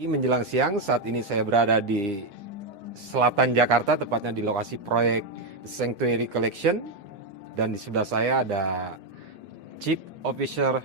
Ini menjelang siang, saat ini saya berada di selatan Jakarta, tepatnya di lokasi proyek Sanctuary Collection. Dan di sebelah saya ada Chief Officer,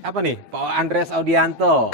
apa nih? Pak Andreas Audianto,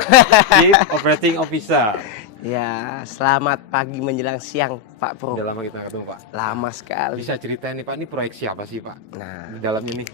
Chief Operating Officer. Ya, selamat pagi menjelang siang, Pak Pro. Udah lama kita ketemu, Pak. Lama sekali. Bisa ceritain nih, Pak, ini proyek siapa sih, Pak? Nah, Di dalam ini.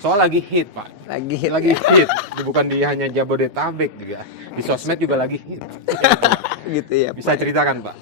Soal lagi hit, Pak. lagi Hit. Bukan di hanya Jabodetabek juga. Di sosmed juga lagi hit. gitu ya. Bisa Pak. ceritakan, Pak?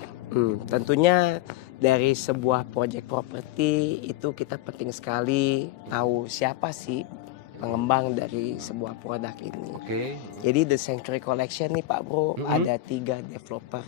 Tentunya dari sebuah proyek properti itu kita penting sekali tahu siapa sih pengembang dari sebuah produk ini. Oke. Jadi The Sanctuary Collection nih Pak Bro, ada 3 developer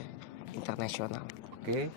internasional Oke.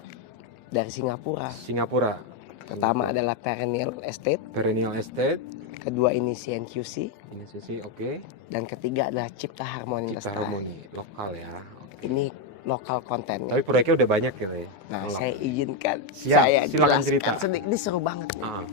dari Singapura. Singapura. Pertama adalah Perennial Estate, Perennial Estate. kedua ini CNQC, Ini Susi, oke. dan ketiga adalah Cipta Harmoni Cipta Lestari. Harmoni, lokal ya. Oke. Ini lokal kontennya. Tapi proyeknya udah banyak ya, Le? Nah, Lokal. saya izinkan Siap, saya silakan jelaskan cerita. sedikit. Ini seru banget nih. Ah,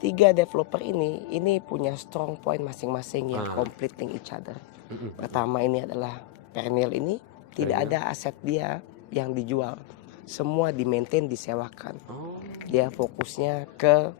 3 developer ini punya strong point masing-masing yang Ah. completing each other. mm-mm. Pertama ini adalah Perennial ini tidak Perennial. ada aset dia yang dijual. Semua di-maintain, disewakan. Oh, Dia fokusnya ke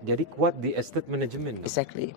jadi kuat di estate management. exactly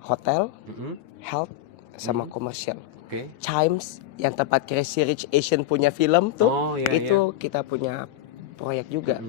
hotel, Mm-mm. health, sama komersial. Oke. Chimes yang tempat Crazy Rich Asian punya film tuh, Oh, iya, itu kita punya proyek juga.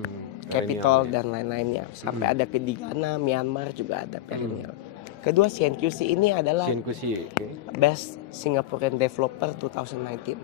Capital dan lain-lainnya. Sampai ada ke di Ghana, Myanmar juga ada Perennial. Kedua CNQC ini adalah Sinkusi, oke. Best Singaporean Developer 2019.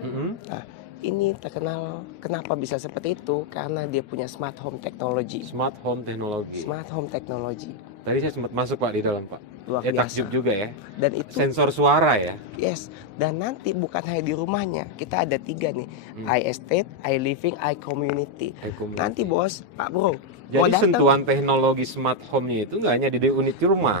Mm-mm. Nah, ini terkenal kenapa bisa seperti itu? Karena dia punya smart home technology. Smart home technology. Smart home technology. Tadi saya sempat masuk, Pak, di dalam, Pak. Luar Takjub biasa. juga ya. Dan itu Sensor suara ya. yes. Dan nanti bukan hanya di rumahnya. Kita ada 3 nih. iEstate, iLiving, iCommunity. Nanti bos, Pak Bro, mau Jadi datang sentuhan teknologi smart home-nya itu nggak hanya di unit rumah.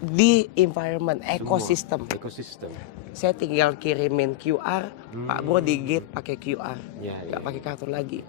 di environment, Semua. ekosistem. Ekosistem. Saya tinggal kirimin QR, Pak Bro di gate pakai QR, Ya, nggak pakai kartu lagi.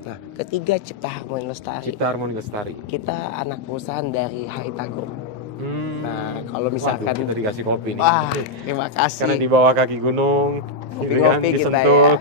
Nah, ketiga Cipta Harmoni Lestari. Cipta Harmoni Lestari. Kita anak perusahaan dari Harita Group. Hmm. Nah, kalau misalkan, Waduh, kita dikasih kopi nih. wah, terima Karena kasih. di bawah kaki gunung, gitu kan, Ngopi-ngopi kita disentuh. ya.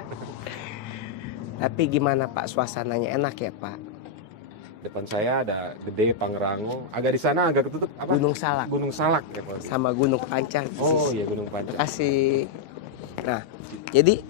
Tapi gimana Pak, suasananya enak ya Pak? Depan saya ada Gede Pangrango. Agak di sana agak ketutup apa? Gunung Salak Gunung Salak ya, Pak. sama Gunung Pancar. Oh iya, Gunung Terima Pancar. kasih. Nah, jadi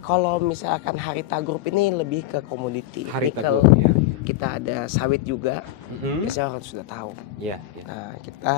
kalau misalkan Harita Group ini lebih ke komoditi. Harita Nikel, Group, ya. kita ada sawit juga. Mhm. Biasanya orang sudah tahu. Iya, iya. Nah, kita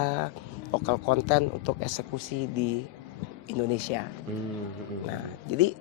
lokal konten untuk eksekusi di Indonesia. Mhm. Nah, jadi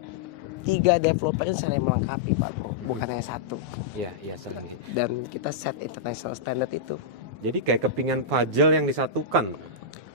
3 developer ini saling melengkapi Pak Bro, bukan hanya satu. Iya, iya, senang. Dan kita set international standard itu. Jadi kayak kepingan puzzle yang disatukan.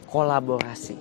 Kolaborasi.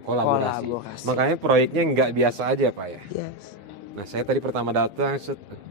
Kolaborasi. Makanya proyeknya nggak biasa aja, Pak ya. Yes. Nah, saya tadi pertama datang,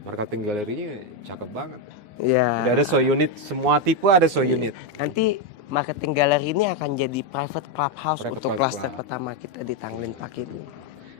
marketing galerinya cakep banget. Ya. Udah ada so unit, semua tipe ada so unit. Nanti marketing galeri ini akan jadi private clubhouse Private untuk club. klaster pertama kita di Tanglin Park ini.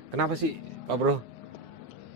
Kenapa sih, Pak Bro?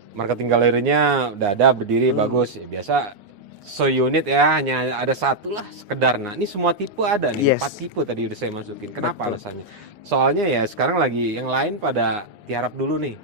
Marketing galerinya udah ada berdiri bagus ya. Biasa so unit ya hanya ada satu lah sekedar. Nah, ini semua tipe ada nih. Yes. 4 tipe tadi udah saya masukin. Kenapa Betul. alasannya? Soalnya ya sekarang lagi yang lain pada tiarap dulu nih.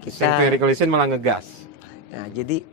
Kita, Sanctuary Collection malah ngegas. nah jadi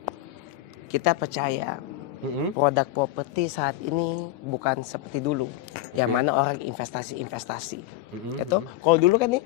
kita percaya Mhm. produk properti saat ini bukan seperti dulu, yang mana orang investasi. Mhm. Itu kalau dulu kan nih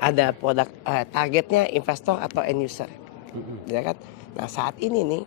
ada produk targetnya investor atau end user, Mhm. ya kan? Nah saat ini nih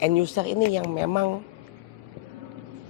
end user ini yang memang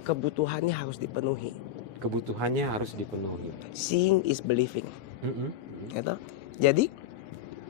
kebutuhannya harus dipenuhi. Kebutuhannya harus dipenuhi. Seeing is believing, Mhm. gitu. Jadi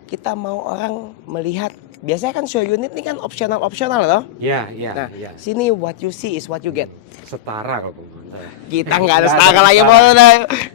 kita mau orang melihat. Biasanya kan show unit ini kan opsional loh. Ya, ya, Nah, ya. sini what you see is what you get. Setara kalau menurut saya. Kita nggak ada Nggak ada setara lagi setara. mau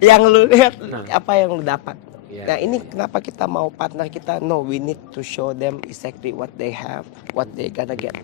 yang lu lihat Nah. apa yang lu dapat. Ya, Nah ini ya. kenapa kita mau partner kita? No, we need to show them exactly what they have, what they gonna get.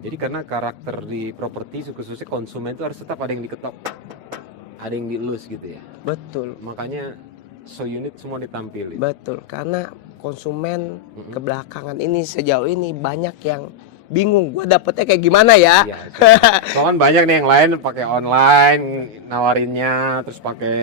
Jadi karena karakter di properti khususnya konsumen itu harus tetap ada yang diketok, ada yang dielus gitu ya. Betul, Makanya so unit semua ditampilin. betul. Karena konsumen kebelakangan ini sejauh ini banyak yang bingung. Gue dapetnya kayak gimana ya? Iya. Soalnya kan banyak nih yang lain pakai online nawarinnya, terus pakai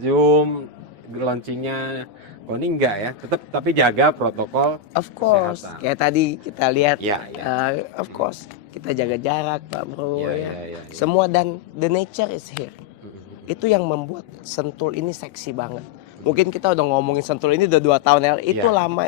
Zoom launchingnya. Oh ini enggak ya, tetap tapi jaga protokol Of course, kesehatan. kayak tadi kita lihat, Ya, ya. of course, kita jaga jarak, Pak Bro, Ya, ya. ya, ya, ya. Semua, dan the nature is here. Mm-mm. Itu yang membuat Sentul ini seksi banget. Mungkin kita udah ngomongin Sentul ini udah 2 tahun ya. Itu Ya. lama,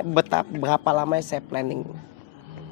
berapa lamanya saya planning.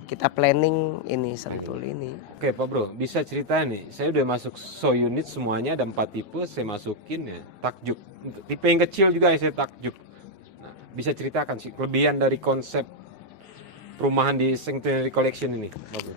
Kita planning ini Sentul ini. Oke Pak Bro, bisa cerita nih, saya udah masuk so unit semuanya, ada 4 tipe, saya masukin ya, takjub. Untuk tipe yang kecil juga saya takjub. Nah, bisa ceritakan sih kelebihan dari konsep perumahan di Sanctuary Collection ini, Pak Bro?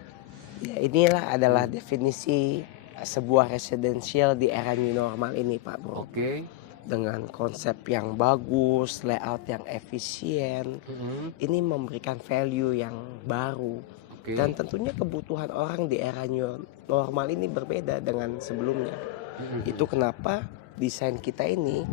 Ya, inilah adalah definisi sebuah residential di era new normal ini, Pak Bro. Oke. Dengan konsep yang bagus, layout yang efisien, Mm-mm. ini memberikan value yang baru. Oke. Dan tentunya kebutuhan orang di era new normal ini berbeda dengan sebelumnya. Mm-mm. Itu kenapa desain kita ini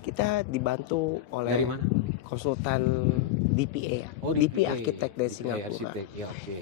kita dibantu dari oleh mana? konsultan DPA, Oh, DPA arsitek dari DPA Singapura, arsitek. Ya, oke.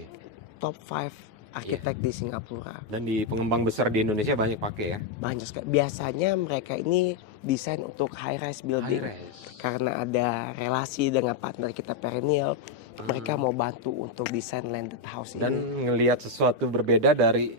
top 5 arsitek di Singapura. Dan di pengembang besar di Indonesia banyak pakai ya. Banyak sekali. Biasanya mereka ini desain untuk high rise building. High-rise. Karena ada relasi dengan partner kita perennial, mereka mau bantu untuk desain landed house Dan ini. ngelihat sesuatu berbeda dari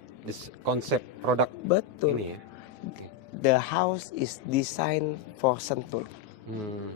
konsep produk Betul. ini ya. Oke. The house is designed for Sentul. Hmm.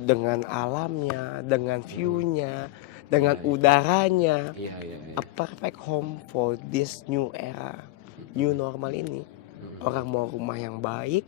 Dengan alamnya, dengan view-nya, dengan Ya, ya. udaranya. Iya, iya, iya. A perfect home for this new era, new normal ini. Hmm. Orang mau rumah yang baik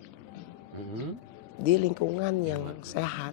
Hmm. di lingkungan yang sehat.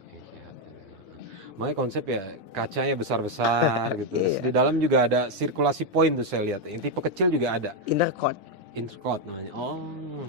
Makanya konsep ya kacanya besar-besar gitu. Terus Iya. di dalam juga ada sirkulasi point tuh saya lihat. Yang tipe kecil juga ada. Inner court, Inscot namanya. Oh.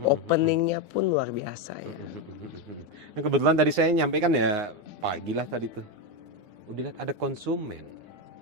openingnya pun luar biasa ya. Nah, kebetulan tadi saya nyampaikan ya pagi lah tadi tuh. Udah lihat ada konsumen.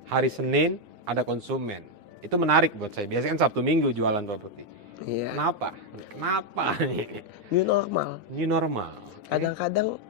Hari Senin ada konsumen. Itu menarik buat saya. Biasanya kan Sabtu Minggu jualan properti. Iya. Kenapa? Kenapa nih? New normal. New normal. Kadang-kadang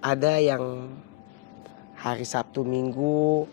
ada yang hari Sabtu Minggu,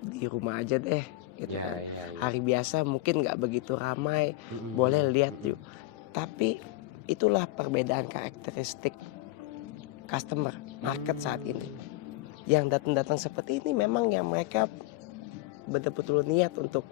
di rumah aja deh, gitu Ya, kan. ya, ya. Hari biasa mungkin nggak begitu ramai, Mm-mm. boleh lihat yuk. Tapi itulah perbedaan karakteristik customer market saat ini. Yang datang-datang seperti ini memang yang mereka betul-betul niat untuk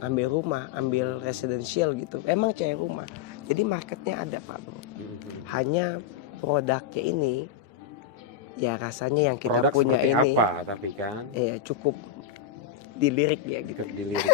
ambil rumah, ambil residential gitu. Emang cari rumah. Jadi marketnya ada, Pak Bro. Mm-mm. Hanya produknya ini ya rasanya yang kita Produk punya seperti ini apa tapi kan? cukup dilirik ya gitu. Dilirik.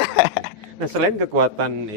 Nah selain kekuatan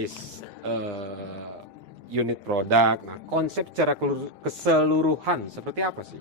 unit produk, nah konsep secara keseluruhan seperti apa sih?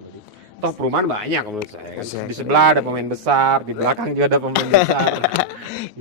Toh perumahan banyak menurut saya kan. Exactly. Di sebelah ada pemain besar, di belakang juga ada pemain besar.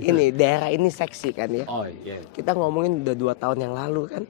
Ini daerah ini seksi kan ya. Oh iya. Kita ngomongin udah 2 tahun yang lalu kan.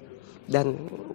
Dan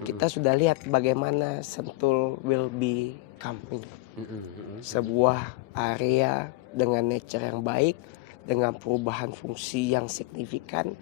kita sudah lihat bagaimana Sentul will be coming. Sebuah area dengan nature yang baik, dengan perubahan fungsi yang signifikan.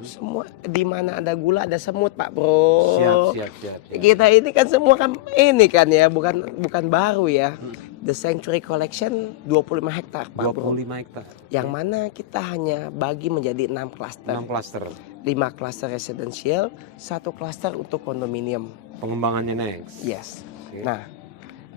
Semua di mana ada gula ada semut, Pak Bro. Siap. Kita ini kan semua kan ini kan ya, bukan baru ya. The Sanctuary Collection 25 hektar, Pak Bro. 25 hektar. Yang mana kita hanya bagi menjadi 6 klaster. 6 klaster. 5 klaster residential, 1 klaster untuk kondominium. Pengembangannya next. Yes. Oke. Nah,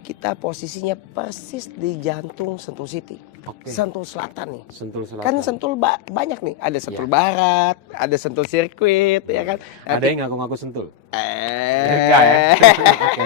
kita posisinya persis di jantung Sentul City. Oke. Sentul Selatan nih. Sentul Selatan. Kan Sentul banyak nih. Ada Sentul Ya. Barat, ada Sentul Sirkuit, ya kan. Ada yang ngaku-ngaku Sentul. Eh, Enggak ya. Oke.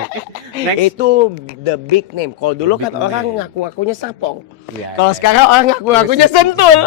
Next. itu the big name. Kalau dulu Big kan orang name. ngaku-ngakunya Sapong. Iya, Kalau iya. sekarang orang ngaku-ngakunya Sentul.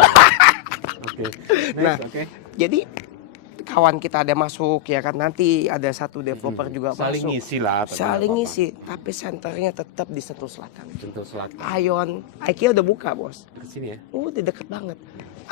Oke. Next, Nah, oke. Jadi kawan kita ada masuk ya kan, nanti ada satu developer juga Saling masuk. ngisi lah. tapi Saling nggak apa-apa. ngisi, tapi senternya tetap di Sentul Selatan. Sentul Selatan. Ion, IKEA udah buka, Bos. Ke sini ya. Udah deket banget.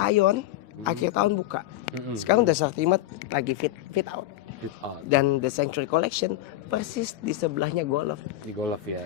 Ion akhir tahun buka. Sekarang udah Sartimat lagi fit out. Fit out. Dan The Sanctuary Collection persis di sebelahnya Golf. Di golf ya.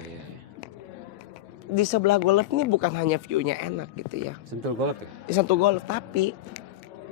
Di sebelah Golf ini bukan hanya view-nya enak gitu ya. Sentul golf ya. Di Sentul Golf, tapi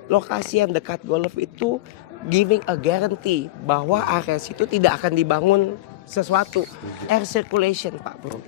lokasi yang dekat Golf itu giving a guarantee bahwa area situ tidak akan dibangun sesuatu. Air circulation, Pak Bro.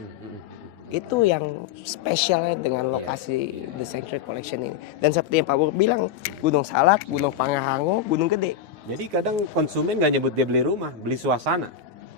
Itu yang spesialnya dengan lokasi The Sanctuary Collection ini. Dan seperti yang Pak Bro bilang, Gunung Salak, Gunung Pangrango, Gunung Gede. Jadi kadang konsumen nggak nyebut dia beli rumah, beli suasana.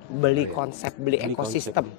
Beli konsep, beli Beli ekosistem.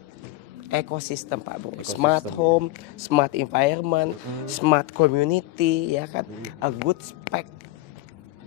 ekosistem Pak Bro. Ekosistem, Smart ya. home, smart environment, smart community, ya kan, a good spec,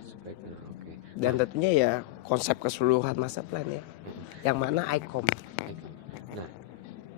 Speknya, oke. dan tentunya ya konsep keseluruhan master plan ya, yang mana ICOM. Nah,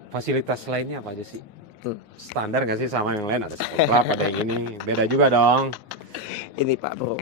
fasilitas lainnya apa aja sih? Hmm. Standar nggak sih sama yang lain? Ada sport club, ada yang ini, beda juga dong. Ini Pak Bro,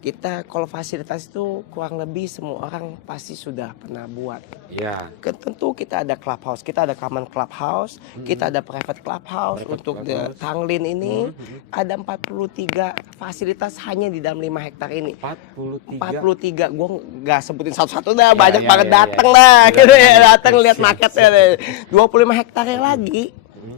kita kalau fasilitas itu kurang lebih semua orang pasti sudah pernah buat. Iya. Kan tentu kita ada clubhouse, kita ada common clubhouse, kita ada private clubhouse Private untuk clubhouse. Tanglin ini. Ada 43 fasilitas hanya di dalam 5 hektar ini. 43. 43, gue nggak sebutin satu-satu dah, banyak ya, banget ya, dateng ya. lah, Iya, gitu iya, ya, iya. datang lihat Siap, marketnya siap. deh. 25 hektarnya lagi,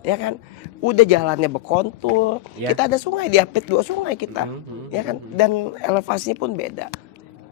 ya kan, udah jalannya berkontur, Ya. kita ada sungai, diapit 2 sungai kita, ya kan, dan elevasinya pun beda.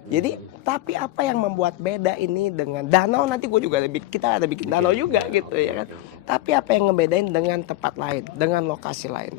Jadi, tapi apa yang membuat beda ini dengan danau, nanti gue juga kita ada bikin danau juga gitu ya kan. Tapi apa yang ngebedain dengan tempat lain, dengan lokasi lain?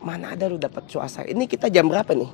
Mana ada lu dapat suasana? Ini kita jam berapa nih?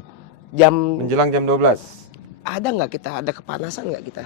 Jam Menjelang jam 12. ada nggak kita, ada kepanasan nggak kita?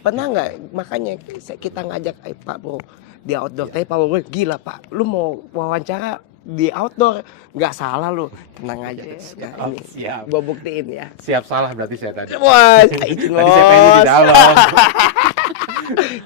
Pernah nggak? Makanya kita ngajak Pak Bro di outdoor. Tapi Pak Bro gila Pak, lu mau wawancara di outdoor, nggak salah lu, tenang aja. Oh, Ini siap. gue buktiin ya. Siap salah berarti saya tadi. Wah, izin Tadi saya pengen di Bos. dalam.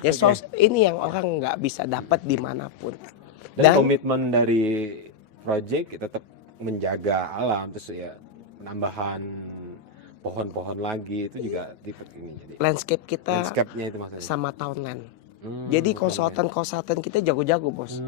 Ya ini yang orang nggak bisa dapat dimanapun. Dan komitmen dari project kita tetap menjaga alam, terus ya penambahan pohon-pohon lagi itu juga tipe ini. Jadi landscape kita landscape-nya itu maksudnya. sama townland. Jadi konsultan kita jago-jago bos.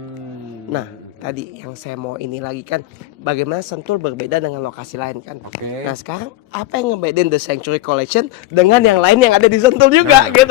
Nah tadi yang saya mau ini lagi kan, bagaimana Sentul berbeda dengan lokasi lain kan. Oke. Nah sekarang apa yang ngebedain The Sanctuary Collection dengan yang lain yang ada di Sentul juga gitu.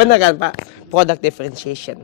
Bener kan Pak? Product differentiation.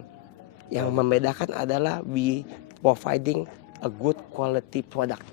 Yang membedakan adalah we providing a good quality product.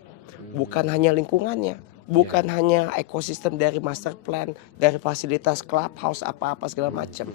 Bukan hanya lingkungannya, bukan hanya ekosistem dari master plan, dari fasilitas clubhouse apa-apa segala macam.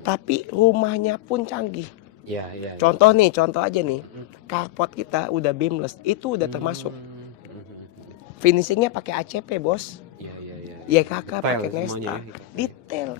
Tapi rumahnya pun canggih. Iya, iya. Contoh aja nih, carport kita udah beamless, itu udah termasuk. Finishingnya pakai ACP bos, Iya, iya, iya. YKK Detail pakai semuanya Nesta, ya. detail.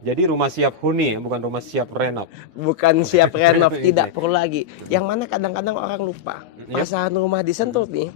Jadi rumah siap huni, bukan rumah siap renov. Bukan siap renov, tidak perlu lagi. Yang mana kadang-kadang orang lupa, pasangan rumah di Sentul nih,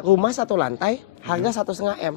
rumah 1 lantai, harga 1,5 M.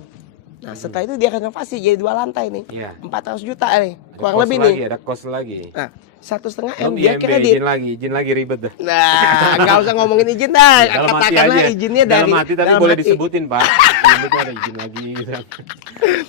Nah setelah itu dia renovasi jadi 2 lantai nih, Iya. 400 juta nih, Ada kurang cost lebih lagi, nih. ada cost lagi. Nah 1,5 M Belum dia IMB, kira izin lagi ribet dah. Nah nggak usah ngomongin izin dah, Dalam hati katakanlah aja. izinnya dari dalam hati tapi dalam boleh hati. disebutin Pak. Ini tuh ada izin lagi.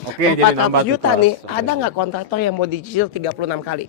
Oke, jadi 400 nambah tuh juta cost. nih, Oke. ada nggak kontraktor yang mau dicicil 36 kali?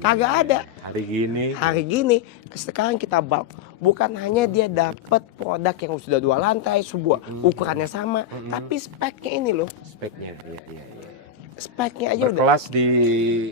Kagak ada. Hari gini. Hari gini sekarang kita bulk, bukan hanya dia dapat produk yang sudah 2 lantai, sebuah ukurannya sama, tapi speknya ini loh, Speknya, iya, iya, iya. speknya aja udah Berkelas di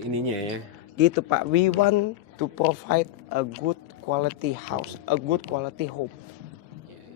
ininya ya. gitu Pak. We want to provide a good quality house, a good quality home.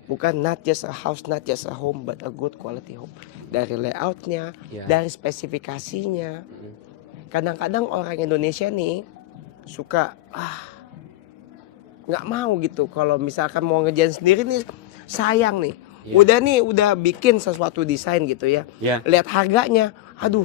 Bukan not just a house, not just a home, but a good quality home. Dari layoutnya, Ya. dari spesifikasinya. Kadang-kadang orang Indonesia nih suka nggak mau gitu. Kalau misalkan mau ngerjain sendiri nih, sayang nih. Ya. Udah bikin sesuatu desain gitu ya. Ya. Lihat harganya, aduh,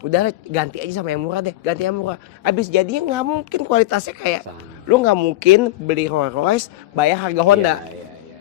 udah ganti aja sama yang murah deh, ganti yang murah. Habis jadinya nggak mungkin kualitasnya kayak, Sama. lu nggak mungkin beli Rolls Royce bayar harga Honda. Iya, iya, iya.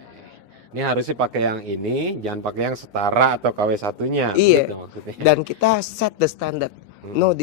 Ini harusnya pakai yang ini, jangan pakai yang setara atau KW satunya. Iya. Gitu maksudnya. Dan kita set the standard. No,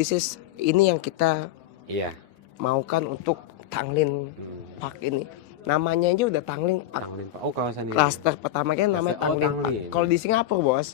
ini yang kita Iya. maukan untuk Tanglin Park ini. Namanya aja udah Tanglin Park. Tanglin Pak. Oh, kawasan ini. Klaster pertama kan namanya Oh, Tanglin Park. Tanglin. Kalau di Singapura bos,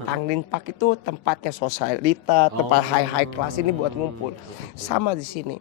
Tanglin Park itu tempatnya sosialita, tempat high class ini buat ngumpul. Sama di sini.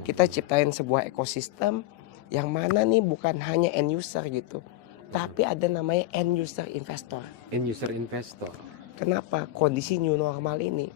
Kita ciptain sebuah ekosistem yang mana nih bukan hanya end user gitu, tapi ada namanya end user investor. End user investor. Kenapa? Kondisi new normal ini,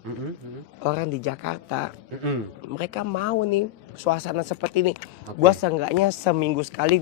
orang di Jakarta mereka mau nih suasana seperti ini. Oke. Gua seenggaknya seminggu sekali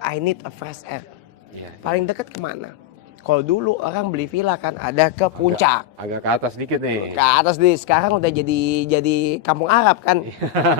I need a fresh air. Iya. Paling dekat kemana? Kalau dulu orang beli villa kan ada ke puncak, Agak ke atas dikit nih. ke atas nih. Sekarang udah jadi kampung Arab kan.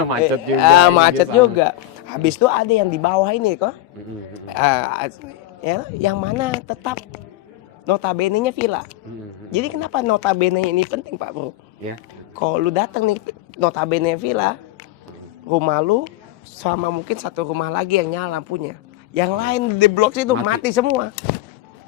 Macet juga. Macet Sama. juga. Habis itu ada yang di bawah ini kok. Mm-mm. Ya, yang mana tetap notabene-nya villa. Mm-mm. Jadi kenapa notabene ini penting Pak Bro? Ya. Kalau lu datang nih notabene villa, rumah lu sama mungkin satu rumah lagi yang nyala lampunya. Yang lain di blok situ mati semua.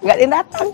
Nggak ada yang datang.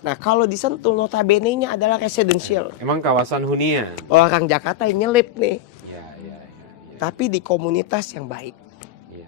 Nah, kalau di Sentul notabene-nya adalah residential. Emang kawasan hunian. Orang Jakarta yang nyelip nih. Ya. Tapi di komunitas yang baik. Ya.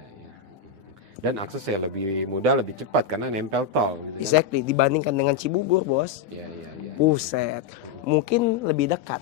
Dan aksesnya lebih mudah, lebih cepat karena nempel tol. Gitu kan? Exactly, dibandingkan dengan Cibubur, Bos. Ya. Buset. Mungkin lebih dekat,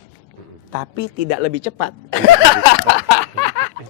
tapi tidak lebih cepat.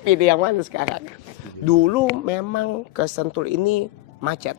Pilih yang mana sekarang? Dulu memang ke Sentul ini macet.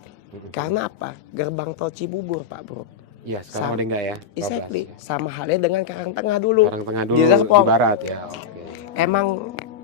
Karena apa? Gerbang tol Cibubur, Pak Bro. Iya, sekarang udah enggak ya? Exactly. Sama halnya dengan Karangtengah dulu. Karangtengah dulu Di di Serpong. barat ya. Oke. Emang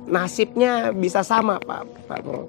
nasibnya bisa sama, Pak Bro.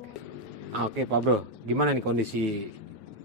Oke, Pak Bro. Gimana nih kondisi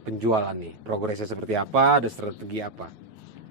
penjualan nih? Progresnya seperti apa? Ada strategi apa?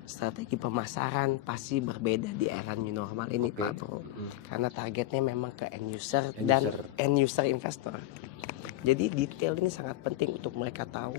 Strategi pemasaran pasti berbeda di era new normal ini, Oke. Pak Bro. Karena targetnya memang ke end user End dan user. end user investor. Jadi detail ini sangat penting untuk mereka tahu.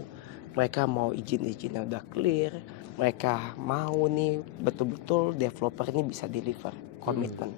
Mereka mau izin-izinnya udah clear. Mereka mau nih betul-betul developer ini bisa deliver komitmen.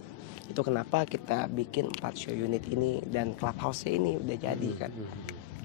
Itu kenapa kita bikin 4 show unit ini dan clubhouse ini udah jadi kan.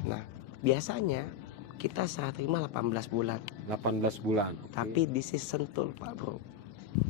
Nah, biasanya kita serah terima 18 bulan. 18 bulan. Oke. Tapi this is Sentul, Pak Bro.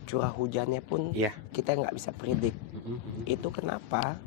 Curah hujannya pun Iya. kita nggak bisa predik. Mhm. Itu kenapa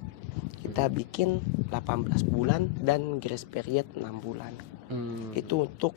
kita bikin 18 bulan dan grace period 6 bulan. Itu untuk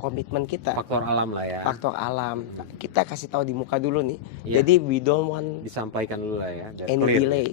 komitmen kita. Faktor alam lah ya. Faktor alam. Kita kasih tahu di muka dulu nih. Iya. Jadi we don't want Disampaikan dulu lah ya. biar any clear. delay.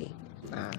Nah,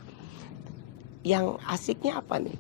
yang asiknya apa nih?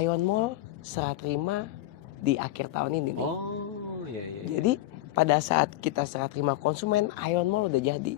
Ion Mall serah terima di akhir tahun ini nih. Oh, iya. Jadi pada saat kita serah terima konsumen, Ion Mall udah jadi.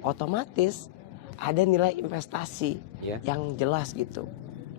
Otomatis ada nilai investasi Ya. yang jelas gitu,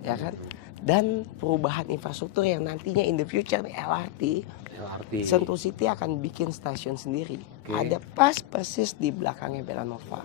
ya kan? Dan perubahan infrastruktur yang nantinya in the future LRT, LRT. Sentul City akan bikin stasiun sendiri. Oke. Ada pas persis di belakangnya Belanova.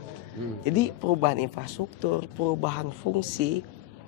Jadi perubahan infrastruktur, perubahan fungsi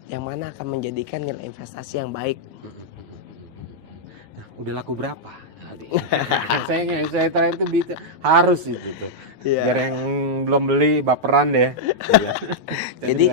yang mana akan menjadikan nilai investasi yang baik. Nah, udah laku berapa? saya terakhir itu harus itu tuh. Iya. Biar yang belum beli baperan deh. Iya. Jadi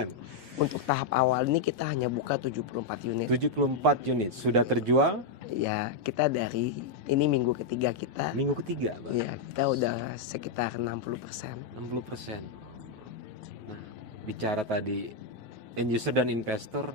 untuk tahap awal ini kita hanya buka 74 unit. 74 unit sudah terjual Ya, kita dari ini minggu ketiga kita. minggu ketiga, Bang. Ya, kita udah sekitar 60%. 60%. Nah, bicara tadi end user dan investor,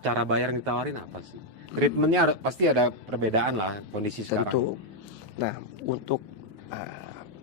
cara bayar yang ditawarin apa sih? Treatmentnya pasti ada perbedaan lah kondisi sekarang. Tentu. Nah, untuk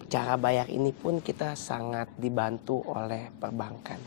cara bayar ini pun kita sangat dibantu oleh perbankan.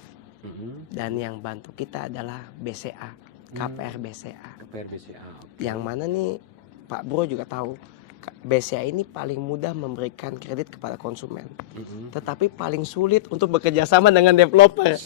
Dan yang bantu kita adalah BCA, KPR BCA. KPR BCA. Yang mana nih Pak Bro juga tahu, BCA ini paling mudah memberikan kredit kepada konsumen. Tetapi paling sulit untuk bekerja sama dengan developer.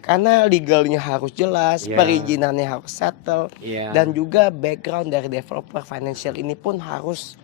Karena legalnya harus jelas, Iya. perizinannya harus settle, Iya. dan juga background dari developer financial ini pun harus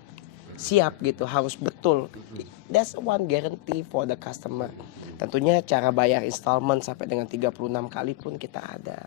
siap gitu, harus betul. That's one guarantee for the customer. Tentunya cara bayar installment sampai dengan 36 kali pun kita ada.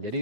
Jadi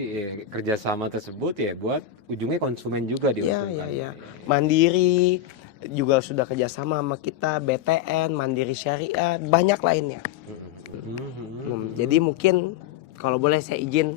kerjasama tersebut ya buat ujungnya konsumen juga diuntungkan. Ya. Mandiri juga sudah kerjasama sama kita, BTN, Mandiri Syariah, banyak lainnya. Jadi mungkin kalau boleh saya izin,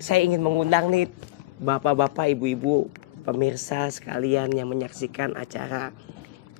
saya ingin mengundang nih bapak-bapak, ibu-ibu, pemirsa sekalian yang menyaksikan acara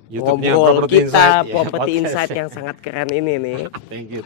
YouTube-nya ngobrol Property kita, Insight, ya, Property podcast. Insight yang sangat keren ini nih. Thank you.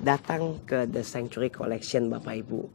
Datang ke The Sanctuary Collection Bapak Ibu.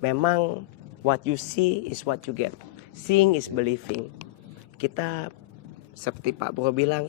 Memang what you see is what you get. Seeing is believing. Kita seperti Pak Bro bilang,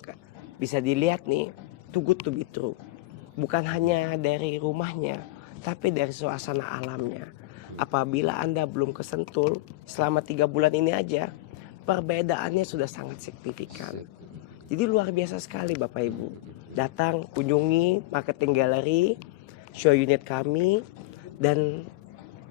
bisa dilihat nih, too good to be true. Bukan hanya dari rumahnya, tapi dari suasana alamnya. Apabila Anda belum ke Sentul, selama 3 bulan ini aja, perbedaannya sudah sangat signifikan. Jadi luar biasa sekali Bapak Ibu. Datang, kunjungi marketing gallery, show unit kami, dan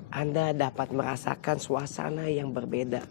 Anda dapat merasakan suasana yang berbeda.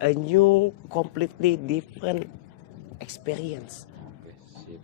A new, completely different experience. Sip.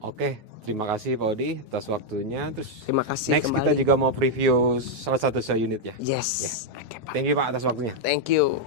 Oke, terima kasih Pak Odi atas waktunya. Terus Terima kasih next kembali. kita juga mau preview salah satu show unit ya. Yes. Oke, Pak. Thank you Pak atas waktunya. Thank you.